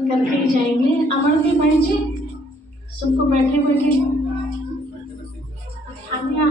करके ही जाएंगे। अमरदीप भाई जी सबको बैठे बैठे थालियाँ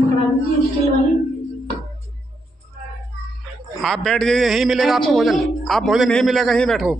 पकड़ा दीजिए स्टील वाली। आप बैठ जाइए, यहीं मिलेगा आपको भोजन। आप भोजन यहीं मिलेगा, यहीं बैठो।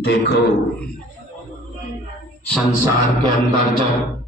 देखो, संसार के अंदर जब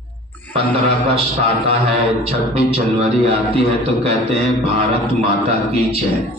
15 अगस्त आता है, 26 जनवरी आती है, तो कहते हैं भारत माता की जय।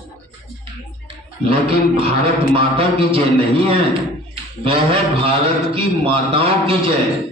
लेकिन भारत माता की जय नहीं है, वह है भारत की माताओं की जय।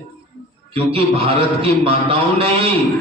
क्योंकि भारत की माताओं ने ही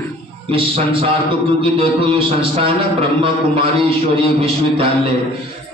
इस संसार को, क्योंकि देखो ये संस्था है ना, ब्रह्मा कुमारी ईश्वरीय विश्वविद्यालय,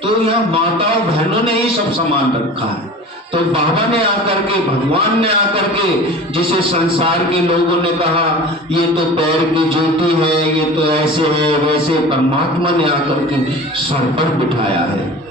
तो यहाँ माताओं बहनों ने ही सब सामान रखा है। तो बाबा ने आकर के, भगवान ने आकर के, जिसे संसार के लोगों ने कहा ये तो पैर की ज्योति है, ये तो ऐसे है वैसे, परमात्मा ने आकर के सर पर बिठाया है।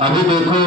अभी देखो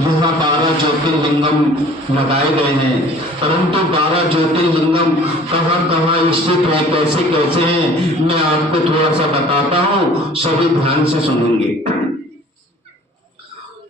यहाँ 12 ज्योतिर्लिंगम लगाए गए हैं, परंतु 12 ज्योतिर्लिंगम कहाँ कहाँ स्थित है, कैसे कैसे हैं, मैं आपको थोड़ा सा बताता हूँ, सभी ध्यान से सुनेंगे।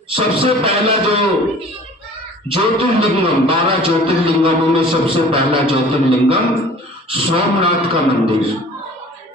सबसे पहला जो ज्योतिर्लिंगम, 12 ज्योतिर्लिंगमों में सबसे पहला ज्योतिर्लिंगम सोमनाथ का मंदिर,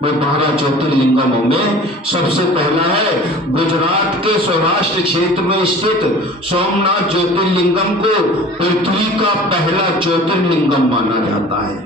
वो 12 ज्योतिर्लिंगमों में सबसे पहला है। गुजरात के सौराष्ट्र क्षेत्र में स्थित सोमनाथ ज्योतिर्लिंगम को पृथ्वी का पहला ज्योतिर्लिंगम माना जाता है।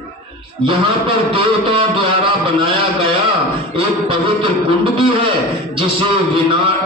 यहाँ पर देवताओं द्वारा बनाया गया एक पवित्र कुंड भी है, जिसे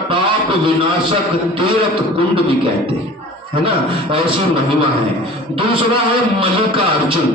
पाप विनाशक तीर्थ कुंड भी कहते हैं, है ना, ऐसी महिमा है। दूसरा है मल्लिकार्जुन।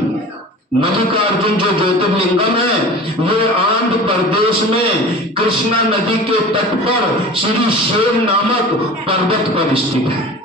मल्लिकार्जुन जो ज्योतिर्लिंगम है, ये आंध्र प्रदेश में कृष्णा नदी के तट पर श्री शेर नामक पर्वत पर स्थित है।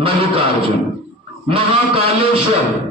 मल्लिकार्जुन। महाकालेश्वर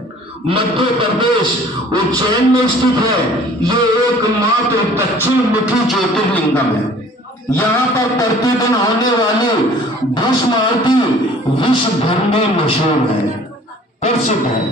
मध्य प्रदेश उज्जैन में स्थित है। ये एकमात्र दक्षिण मुखी ज्योतिर्लिंगम है। यहाँ पर प्रतिदिन होने वाली भस्म आरती विश्व भर में मशहूर है, प्रसिद्ध है।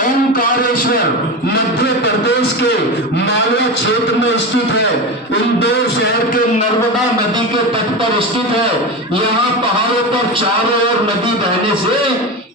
ओंकारेश्वर मध्य प्रदेश के मालवा क्षेत्र में स्थित है। इंदौर शहर के नर्मदा नदी के तट पर स्थित है। यहाँ पहाड़ों पर चारों ओर नदी बहने से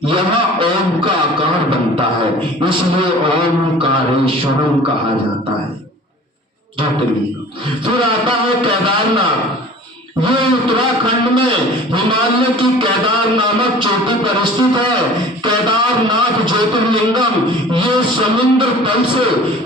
यहाँ ओम का आकार बनता है, इसलिए ओंकारेश्वरम कहा जाता है ज्योतिर्लिंग। फिर आता है केदारनाथ। ये उत्तराखंड में हिमालय की केदार नामक चोटी पर स्थित है। केदारनाथ ज्योतिर्लिंगम ये समुद्र तल से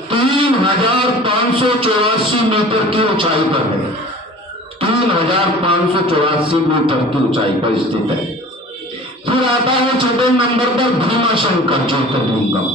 3584 मीटर की ऊंचाई पर है। 3584 मीटर की ऊंचाई पर स्थित है। फिर आता है छठे नंबर पर भीमाशंकर ज्योतिर्लिंगम।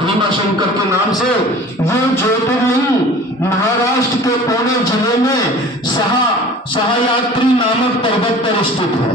भीमाशंकर के नाम से ये ज्योतिर्लिंग महाराष्ट्र के पुणे जिले में सह्याद्री नामक पर्वत पर स्थित है।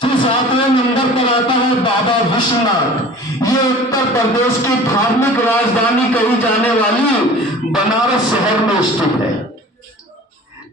फिर 7वें नंबर पर आता है बाबा विश्वनाथ। ये उत्तर प्रदेश की धार्मिक राजधानी कही जाने वाली बनारस शहर में स्थित है।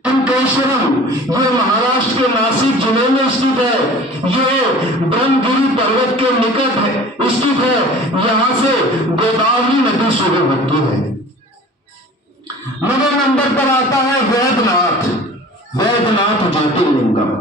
टंकेश्वरम ये महाराष्ट्र के नासिक जिले में स्थित है। ये ब्रह्मगिरी पर्वत के निकट है स्थित है। यहाँ से गोदावरी नदी शुरू होती है। 9वें नंबर पर आता है वैद्यनाथ। वैद्यनाथ ज्योतिर्लिंगम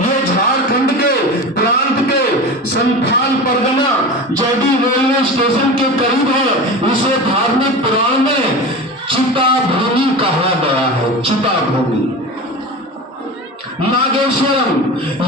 ये झारखंड के प्रांत के Santhal Pargana JD railway station के करीब है। इसे धार्मिक पुराण में चिता भूमि कहा गया है, चिता भूमि। नागेश्वरम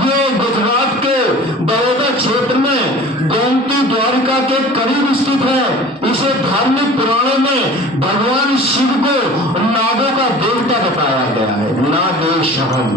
ये गुजरात के बड़ौदा क्षेत्र में गोमती द्वारिका के करीब स्थित है। इसे धार्मिक पुराणों में भगवान शिव को नागों का देवता बताया गया है, नागेश्वरम।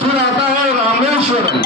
फिर आता है रामेश्वरम।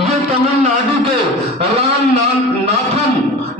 ये तमिलनाडु के रामनाथम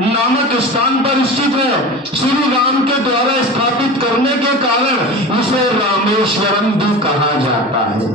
नामक स्थान पर स्थित है। श्री राम के द्वारा स्थापित करने के कारण इसे रामेश्वरम भी कहा जाता है।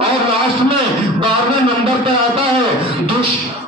और लास्ट में 12वें नंबर पर आता है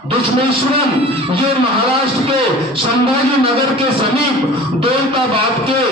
दुष्मेश्वरम। ये महाराष्ट्र के संभाजी नगर के समीप दौलताबाद के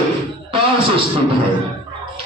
पास स्थित है।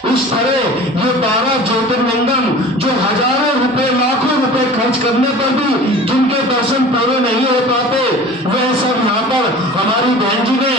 इस तरह ये 12 ज्योतिर्लिंगम जो हजारों रुपए लाखों रुपए खर्च करने पर भी जिनके दर्शन पूरे नहीं हो पाते, वह सब यहाँ पर हमारी बहन जी ने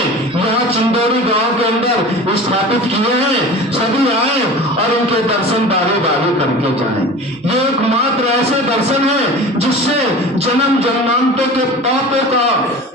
स्थापित किए हैं, सभी आए और उनके दर्शन बारी बारी करके जाएं। ये एकमात्र ऐसे दर्शन है जिससे जन्म जन्मांतों के पापों का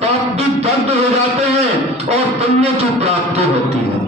पाप भी दर्द हो जाते हैं और पुण्य की प्राप्ति होती है।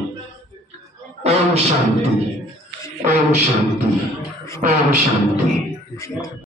ओम शांति, ओम शांति, ओम शांति।